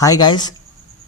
Hi guys,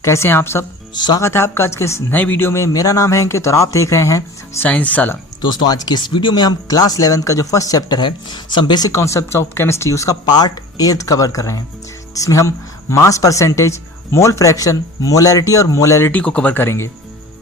कैसे हैं आप सब। स्वागत है आपका आज के इस नए वीडियो में। मेरा नाम है अंकित और आप देख रहे हैं साइंस साला। दोस्तों, आज की इस वीडियो में हम क्लास 11 का जो फर्स्ट चैप्टर है some basic concepts of chemistry उसका पार्ट 8 कवर कर रहे हैं, जिसमें हम mass percentage, mole fraction, molarity और मोलैरिटी को कवर करेंगे।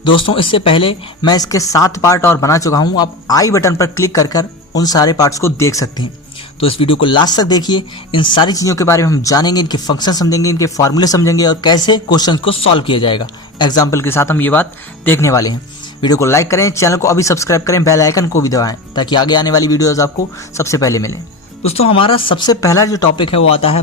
दोस्तों, इससे पहले मैं इसके 7 पार्ट और बना चुका हूँ। आप आई बटन पर क्लिक कर उन सारे पार्ट्स को देख सकते हैं। तो इस वीडियो को लास्ट तक देखिए। इन सारी चीज़ों के बारे में हम जानेंगे, इनके फंक्शन समझेंगे, इनके फॉर्मूले समझेंगे और कैसे क्वेश्चन को सॉल्व किया जाएगा। एग्जाम्पल के साथ हम ये बात देखने वाले हैं। वीडियो को लाइक करें, चैनल को अभी सब्सक्राइब करें, बेल आइकन को भी दबाएं ताकि आगे आने वाली वीडियोस आपको सबसे पहले मिलें। दोस्तों, हमारा सबसे पहला जो टॉपिक है वो आता है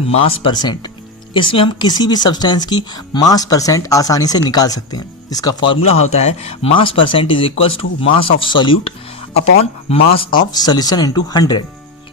मास परसेंट। इसमें हम किसी भी सब्सटेंस की मास परसेंट आसानी से निकाल सकते हैं। इसका फॉर्मूला होता है mass percent is equals to mass of solute upon mass of solution into 100।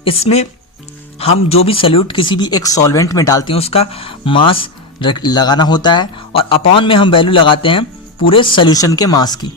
इसमें हम जो भी सॉल्यूट किसी भी एक सॉल्वेंट में डालते हैं उसका मास लगाना होता है और अपॉन में हम वैल्यू लगाते हैं पूरे सॉल्यूशन के मास की।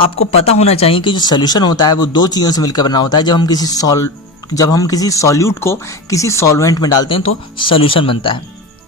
आपको पता होना चाहिए कि जो सॉल्यूशन होता है वो दो चीज़ों से मिलकर बना होता है। जब हम किसी सॉल्यूट को किसी सॉल्वेंट में डालते हैं तो सॉल्यूशन बनता है।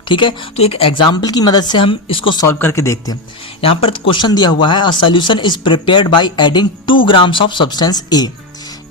ठीक है, तो एक एग्जाम्पल की मदद से हम इसको सॉल्व करके देखते हैं। यहाँ पर क्वेश्चन दिया हुआ है, a solution is prepared by adding 2 grams of substance A.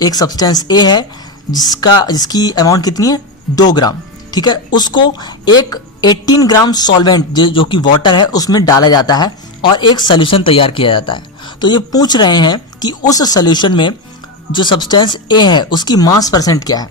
एक सब्सटेंस ए है जिसकी अमाउंट कितनी है, 2 ग्राम। ठीक है, उसको एक 18 ग्राम सॉल्वेंट जो कि वाटर है उसमें डाला जाता है और एक सॉल्यूशन तैयार किया जाता है। तो ये पूछ रहे हैं कि उस सॉल्यूशन में जो सब्सटेंस ए है उसकी मास परसेंट क्या है।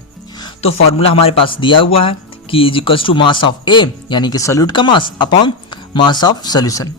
तो फॉर्मूला हमारे पास दिया हुआ है कि is equals to mass of A यानी कि सॉल्यूट का mass upon mass of solution.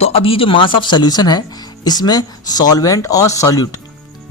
तो अब ये जो मास ऑफ सॉल्यूशन है इसमें सॉल्वेंट और सॉल्यूट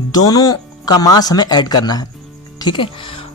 दोनों का मास हमें ऐड करना है। ठीक है,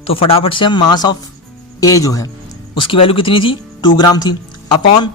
तो फटाफट से हम मास ऑफ ए जो है उसकी वैल्यू कितनी थी, 2 ग्राम थी, अपॉन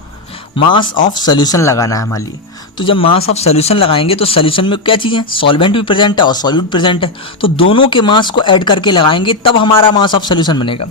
मास ऑफ सॉल्यूशन लगाना है मान लिए। तो जब मास ऑफ सॉल्यूशन लगाएंगे तो सॉल्यूशन में क्या चीज़ है, सॉल्वेंट भी प्रेजेंट है और सॉल्यूट प्रेजेंट है। तो दोनों के मास को ऐड करके लगाएंगे तब हमारा मास ऑफ सॉल्यूशन बनेगा।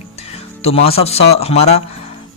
तो मास ऑफ हमारा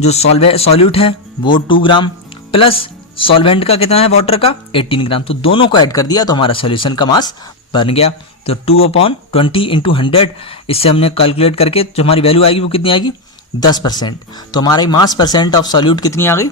जो सॉल्यूट है वो 2 ग्राम प्लस सॉल्वेंट का कितना है, वाटर का 18 ग्राम। तो दोनों को ऐड कर दिया तो हमारा सॉल्यूशन का मास बन गया। तो 2/20 इंटू 100, इससे हमने कैलकुलेट करके जो हमारी वैल्यू आएगी वो कितनी आएगी, 10%। तो हमारी मास परसेंट ऑफ सॉल्यूट कितनी आ गई,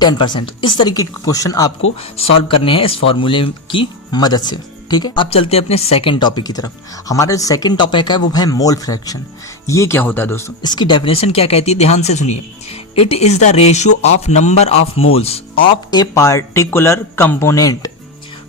10%। इस तरीके के क्वेश्चन आपको सॉल्व करने हैं इस फॉर्मूले की मदद से। ठीक है, अब चलते हैं अपने सेकंड टॉपिक की तरफ। हमारा जो सेकंड टॉपिक है वो है मोल फ्रैक्शन। ये क्या होता है दोस्तों, इसकी डेफिनेशन क्या कहती है, ध्यान से सुनिए। It is the ratio of number of moles of a particular component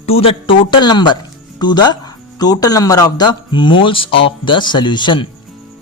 to the total number of the moles of the solution.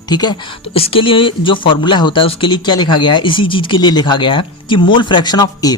ठीक है, तो इसके लिए जो फॉर्मूला होता है उसके लिए क्या लिखा गया है, इसी चीज के लिए लिखा गया है कि मोल फ्रैक्शन ऑफ ए।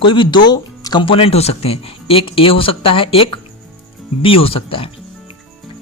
कोई भी 2 कंपोनेंट हो सकते हैं, एक ए हो सकता है, एक बी हो सकता है।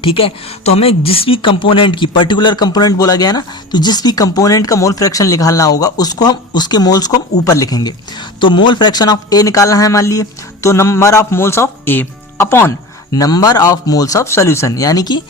ठीक है, तो हमें जिस भी कंपोनेंट की, पर्टिकुलर कंपोनेंट बोला गया ना, तो जिस भी कंपोनेंट का मोल फ्रैक्शन निकालना होगा उसको हम उसके मोल्स को हम ऊपर लिखेंगे। तो मोल फ्रैक्शन ऑफ ए निकालना है मान लिए, तो number of moles of A upon number of moles of solution, यानी कि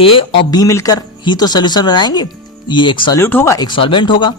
ए और बी मिलकर ही तो सॉल्यूशन बनाएंगे। ये एक सॉल्यूट होगा, एक सॉल्वेंट होगा।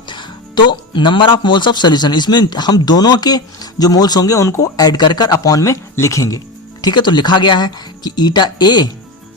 तो number of moles of solution, इसमें हम दोनों के जो मोल्स होंगे उनको ऐड कर अपॉन में लिखेंगे। ठीक है, तो लिखा गया है कि ईटा ए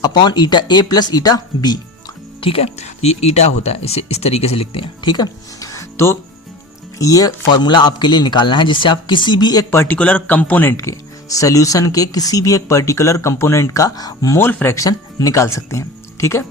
अपॉन ईटा ए प्लस ईटा बी। ठीक है, तो ये ईटा होता है, इसे इस तरीके से लिखते हैं। ठीक है, तो ये फॉर्मूला आपके लिए निकालना है जिससे आप किसी भी एक पर्टिकुलर कंपोनेंट के, सॉल्यूशन के किसी भी एक पर्टिकुलर कंपोनेंट का मोल फ्रैक्शन निकाल सकते हैं। ठीक है,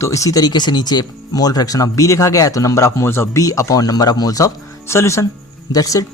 तो इसी तरीके से नीचे मोल फ्रैक्शन ऑफ बी लिखा गया है, तो number of moles of B upon number of moles of solution. That's it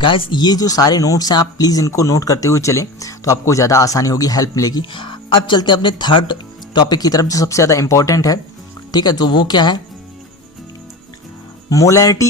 guys. ये जो सारे नोट्स हैं आप प्लीज़ इनको नोट करते हुए चलें तो आपको ज़्यादा आसानी होगी, हेल्प मिलेगी। अब चलते हैं अपने थर्ड टॉपिक की तरफ जो सबसे ज़्यादा इंपॉर्टेंट है। ठीक है, तो वो क्या है, मोलैरिटी।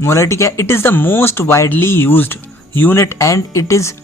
मोलैरिटी क्या है, it is the most widely used unit and it is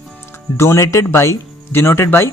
denoted by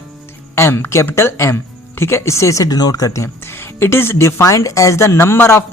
M, capital M. ठीक है, इससे इसे डिनोट करते हैं। It is defined as the number of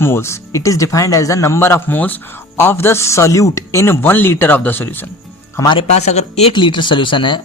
moles of the solute in 1 litre of the solution. हमारे पास अगर 1 litre solution है,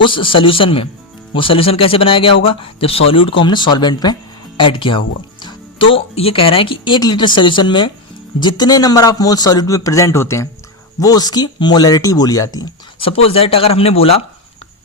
उस सॉल्यूशन में वो सॉल्यूशन कैसे बनाया गया होगा, जब सॉल्यूट को हमने सॉल्वेंट में ऐड किया हुआ। तो ये कह रहे हैं कि 1 लीटर सॉल्यूशन में जितने नंबर ऑफ मोल्स सॉल्यूट में प्रेजेंट होते हैं वो उसकी मोलैरिटी बोली जाती है। सपोज दैट अगर हमने बोला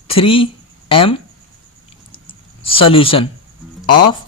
3m सॉल्यूशन ऑफ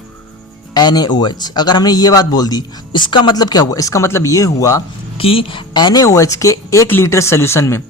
NaOH, अगर हमने ये बात बोल दी, इसका मतलब क्या हुआ, इसका मतलब ये हुआ कि NaOH के 1 लीटर सोल्यूशन में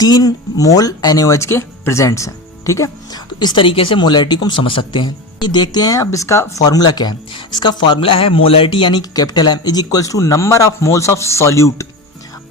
3 मोल NaOH के प्रेजेंट्स हैं। ठीक है, तो इस तरीके से मोलैरिटी को हम समझ सकते हैं। ये देखते हैं अब इसका फॉर्मूला क्या है। इसका फॉर्मूला है मोलैरिटी यानी कि capital M is equals to number of moles of solute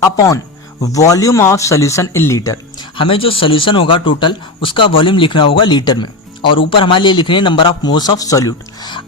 upon volume of solution in litre. हमें जो सोल्यूशन होगा टोटल उसका वॉल्यूम लिखना होगा लीटर में, और ऊपर हमारे लिए लिखने number of moles of solute.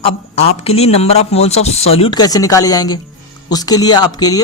अब आपके लिए number of moles of solute कैसे निकाले जाएंगे, उसके लिए आपके लिए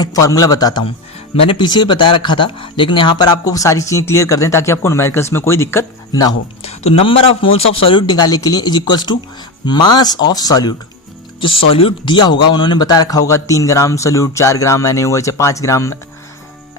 एक फॉर्मूला बताता हूँ। मैंने पीछे ही बताया रखा था, लेकिन यहाँ पर आपको सारी चीज़ें क्लियर कर दें ताकि आपको न्यूमेरिकल्स में कोई दिक्कत ना हो। तो number of moles of solute निकालने के लिए is equals to mass of solute. जो सॉल्यूट दिया होगा उन्होंने बता रखा होगा 3 ग्राम सॉल्यूट, 4 ग्राम NaOH या 5 ग्राम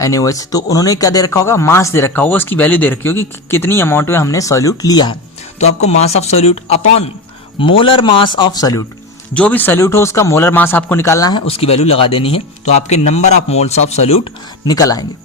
NaOH, तो उन्होंने क्या दे रखा होगा, मास दे रखा होगा, उसकी वैल्यू दे रखी होगी कि कितनी अमाउंट में हमने सॉल्यूट लिया है। तो आपको मास of solute upon molar mass of solute, जो भी सॉल्यूट हो उसका मोलर मास आपको निकालना है, उसकी वैल्यू लगा देनी है, तो आपके number of moles of solute निकल आएंगे।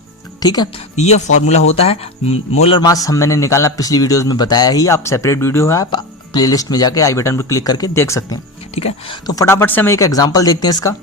ठीक है, ये फॉर्मूला होता है। मोलर मास मैंने निकालना पिछली वीडियोस में बताया ही, आप सेपरेट वीडियो है, आप प्लेलिस्ट में जाके आई बटन पर क्लिक करके देख सकते हैं। ठीक है, तो फटाफट से हम एक एग्जांपल देखते हैं इसका।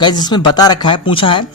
गाइस इसमें बता रखा है, पूछा है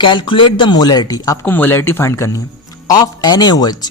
कैलकुलेट द मोलैरिटी, आपको मोलैरिटी फाइंड करनी है of NaOH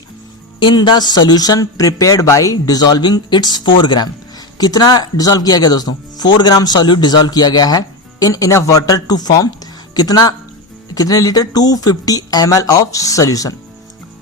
in the solution prepared by dissolving it's 4 ग्राम। कितना डिसॉल्व किया गया दोस्तों, 4 ग्राम सॉल्यूट डिसॉल्व किया गया है in enough water to form कितने litre, 250 ml of solution.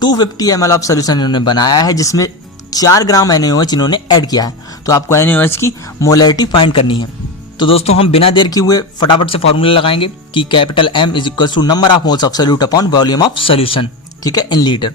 250 ml of solution इन्होंने बनाया है, जिसमें 4 ग्राम NaOH इन्होंने ऐड किया है। तो आपको NaOH की मोलैरिटी फाइंड करनी है। तो दोस्तों हम बिना देर किए हुए फटाफट से फॉर्मूला लगाएंगे कि capital M is equal to number of moles of solute upon volume of solution. ठीक है, इन लीटर।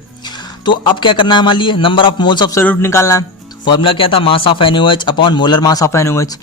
तो अब क्या करना है, हमारे लिए number of moles of solute निकालना है। फॉर्मूला क्या था, mass of NaOH upon molar mass of NaOH।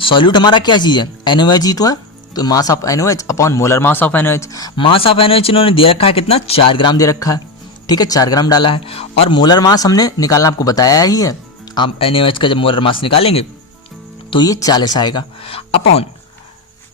Solute हमारा क्या चीज़ है, NaOH ही तो है, तो mass of NaOH upon molar mass of NaOH। Mass of NaOH इन्होंने दे रखा है कितना, 4 ग्राम दे रखा है। ठीक है, 4 ग्राम डाला है, और मोलर मास हमने निकालना आपको बताया ही है। आप NaOH का जब मोलर मास निकालेंगे तो ये 40 आएगा, अपॉन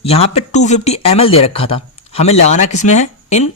यहाँ पे 250 ml दे रखा था, हमें लगाना किस में है, इन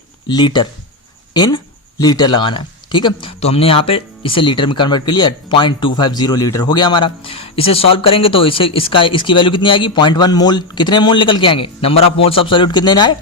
लीटर लगाना है। ठीक है, तो हमने यहाँ पे इसे लीटर में कन्वर्ट कर लिया, 0.250 लीटर हो गया हमारा। इसे सॉल्व करेंगे तो इसकी वैल्यू कितनी आएगी, 0.1 मोल। कितने मोल निकल के आएंगे, number of moles of solute कितने आए,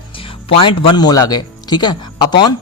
0.1 मोल आ गए। ठीक है, अपॉन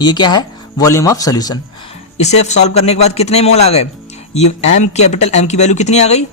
ये क्या है, वॉल्यूम ऑफ सोल्यूशन। इसे सॉल्व करने के बाद कितने मोल आ गए, ये कैपिटल M की वैल्यू कितनी आ गई,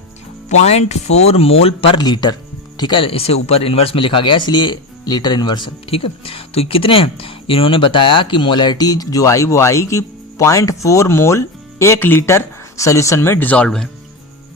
0.4 मोल पर लीटर। ठीक है, इसे ऊपर इन्वर्स में लिखा गया इसलिए लीटर इन्वर्स है। ठीक है, तो कितने हैं, इन्होंने बताया कि मोलैरिटी जो आई वो आई कि 0.4 मोल 1 लीटर सोल्यूशन में डिसॉल्व है।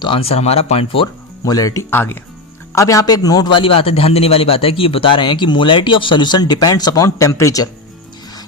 तो आंसर हमारा 0.4 मोलैरिटी आ गया। अब यहाँ पे एक नोट वाली बात है, ध्यान देने वाली बात है कि ये बता रहे हैं कि molarity of solution depends upon temperature.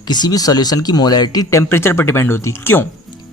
किसी भी सोल्यूशन की मोलैरिटी टेम्परेचर पर डिपेंड होती है। क्यों,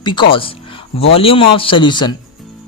because volume of solution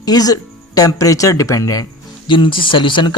is temperature dependent. जो नीचे सोल्यूशन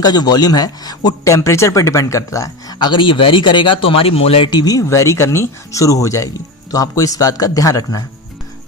का जो वॉल्यूम है वो टेम्परेचर पर डिपेंड करता है। अगर ये वेरी करेगा तो हमारी मोलैरिटी भी वेरी करनी शुरू हो जाएगी। तो आपको इस बात का ध्यान रखना है।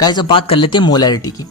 गाइस अब बात कर लेते हैं मोलैरिटी की।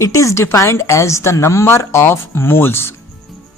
It is defined as the number of moles,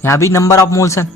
यहाँ भी नंबर ऑफ मोल्स है,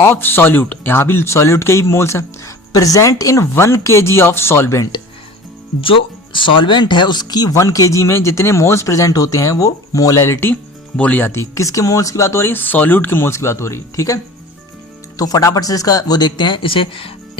ऑफ सॉल्यूट, यहाँ भी सॉल्यूट के ही मोल्स हैं, present in 1 kg of solvent. जो सॉल्वेंट है उसकी 1 kg में जितने मोल्स प्रेजेंट होते हैं वो मोलैरिटी बोली जाती है। किसके मोल्स की बात हो रही है, सॉल्यूट के मोल्स की बात हो रही है। ठीक है, तो फटाफट से इसका वो देखते हैं, इसे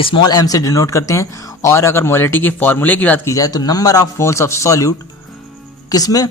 स्मॉल m से डिनोट करते हैं। और अगर मोलैरिटी के फॉर्मूले की बात की जाए तो number of moles of solute किसमें,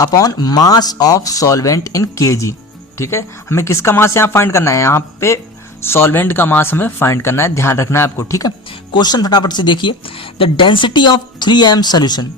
upon mass of solvent in kg। ठीक है, हमें किसका मास यहाँ फाइंड करना है, यहाँ पे सॉल्वेंट का मास हमें फाइंड करना है, ध्यान रखना है आपको। ठीक है, क्वेश्चन फटाफट से देखिए। The density of 3m solution,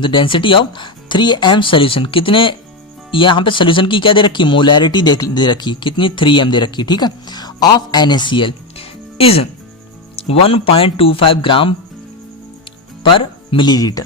the density of 3m solution, कितने यहाँ पे सोल्यूशन की क्या दे रखी, मोलैरिटी दे रखी, कितनी, 3m दे रखी। ठीक है, ऑफ NaCl इज 1.25 ग्राम पर मिलीलीटर,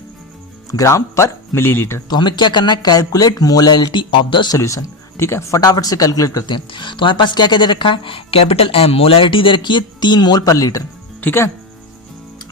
ग्राम पर मिलीलीटर। तो हमें क्या करना है, calculate molarity of the solution. ठीक है, फटाफट से कैलकुलेट करते हैं। तो हमारे पास क्या क्या दे रखा है, कैपिटल M, मोलैरिटी दे रखी है 3 मोल पर लीटर। ठीक है,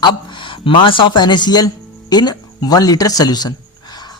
अब mass of NaCl in 1 litre solution.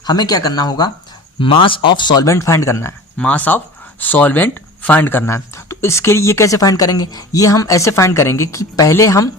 हमें क्या करना होगा, मास ऑफ सॉल्वेंट फाइंड करना है, मास ऑफ सॉल्वेंट फाइंड करना है। तो इसके लिए ये कैसे फाइंड करेंगे, ये हम ऐसे फाइंड करेंगे कि पहले हम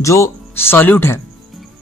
जो सॉल्यूट है,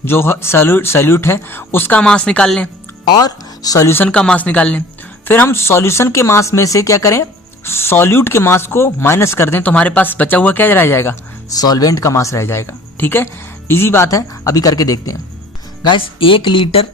जो सॉल्यूट है उसका मास निकाल लें और सॉल्यूशन का मास निकाल लें। फिर हम सॉल्यूशन के मास में से क्या करें, सॉल्यूट के मास को माइनस कर दें तो हमारे पास बचा हुआ क्या रह जाएगा, सॉल्वेंट का मास रह जाएगा। ठीक है, इजी बात है, अभी करके देखते हैं गाइस। 1 लीटर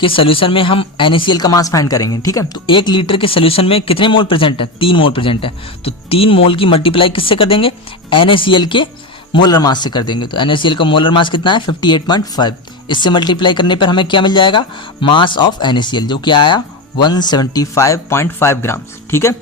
के सोल्यूशन में हम NaCl का मास फाइंड करेंगे। ठीक है, तो 1 लीटर के सोल्यूशन में कितने मोल प्रेजेंट है, 3 मोल प्रेजेंट है। तो 3 मोल की मल्टीप्लाई किससे कर देंगे, NaCl के मोलर मास से कर देंगे। तो NaCl का मोलर मास कितना है, 58.5। इससे मल्टीप्लाई करने पर हमें क्या मिल जाएगा, मास ऑफ NaCl, जो क्या आया 175.5 ग्राम। ठीक है,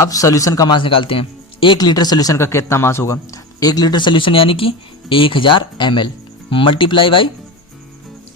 अब सोल्यूशन का मास निकालते हैं। 1 लीटर सोल्यूशन का कितना मास होगा, 1 लीटर सोल्यूशन यानी कि 1000 ml मल्टीप्लाई बाई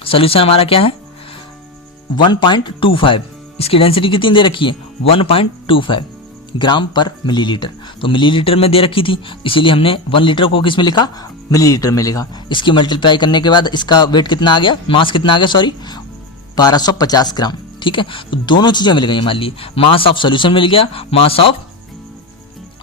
सोल्यूशन हमारा क्या है 1.25। इसकी डेंसिटी कितनी दे रखी है, 1.25 ग्राम पर मिलीलीटर। तो मिलीलीटर में दे रखी थी, इसीलिए हमने 1 लीटर को किस में लिखा, मिलीलीटर में लिखा। इसकी मल्टीप्लाई करने के बाद इसका वेट कितना आ गया, मास कितना आ गया, सॉरी 1250 ग्राम। ठीक है, तो दोनों चीज़ें मिल गई, मान लिए मास ऑफ सोल्यूशन मिल गया, मास ऑफ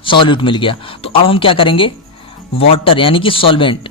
सॉल्यूट मिल गया। तो अब हम क्या करेंगे, वाटर यानी कि सॉल्वेंट,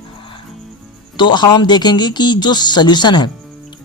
तो हम देखेंगे कि जो सोल्यूशन है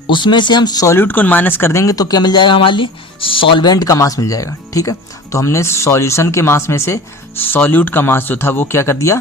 उसमें से हम सॉल्यूट को माइनस कर देंगे तो क्या मिल जाएगा हमारे लिए, सॉल्वेंट का मास मिल जाएगा। ठीक है, तो हमने सॉल्यूशन के मास में से सॉल्यूट का मास जो था वो क्या कर दिया,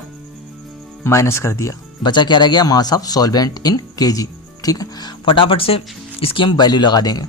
माइनस कर दिया, बचा क्या रह गया, मास ऑफ सॉल्वेंट इन kg। ठीक है, फटाफट से इसकी हम वैल्यू लगा देंगे।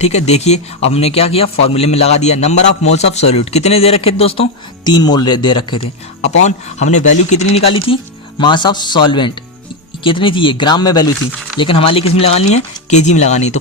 ठीक है, देखिए अब हमने क्या किया, फॉर्मूले में लगा दिया। Number of moles of solute कितने दे रखे थे दोस्तों, 3 मोल दे रखे थे, अपॉन हमने वैल्यू कितनी निकाली थी, मास ऑफ सॉल्वेंट कितनी थी, ये ग्राम में वैल्यू थी, लेकिन हमारे लिए किस में लगानी है, kg में लगानी है। तो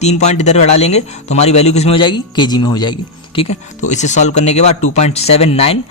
3 पॉइंट इधर बढ़ा लेंगे तो हमारी वैल्यू किस में हो जाएगी, kg में हो जाएगी। ठीक है, तो इसे सॉल्व करने के बाद 2.79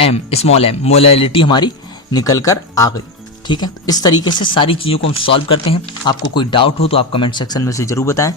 m स्मॉल m मोलैलिटी हमारी निकल कर आ गई। ठीक है, तो इस तरीके से सारी चीज़ों को हम सॉल्व करते हैं। आपको कोई डाउट हो तो आप कमेंट सेक्शन में से ज़रूर बताएं,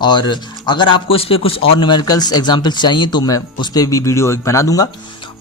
और अगर आपको इस पर कुछ और न्यूमेरिकल्स एग्जाम्पल्स चाहिए तो मैं उस पर भी वीडियो एक बना दूंगा।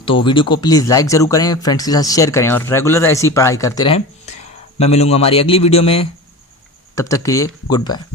तो वीडियो को प्लीज़ लाइक ज़रूर करें, फ्रेंड्स के साथ शेयर करें और रेगुलर ऐसी पढ़ाई करते रहें। मैं मिलूंगा हमारी अगली वीडियो में, तब तक के लिए गुड बाय।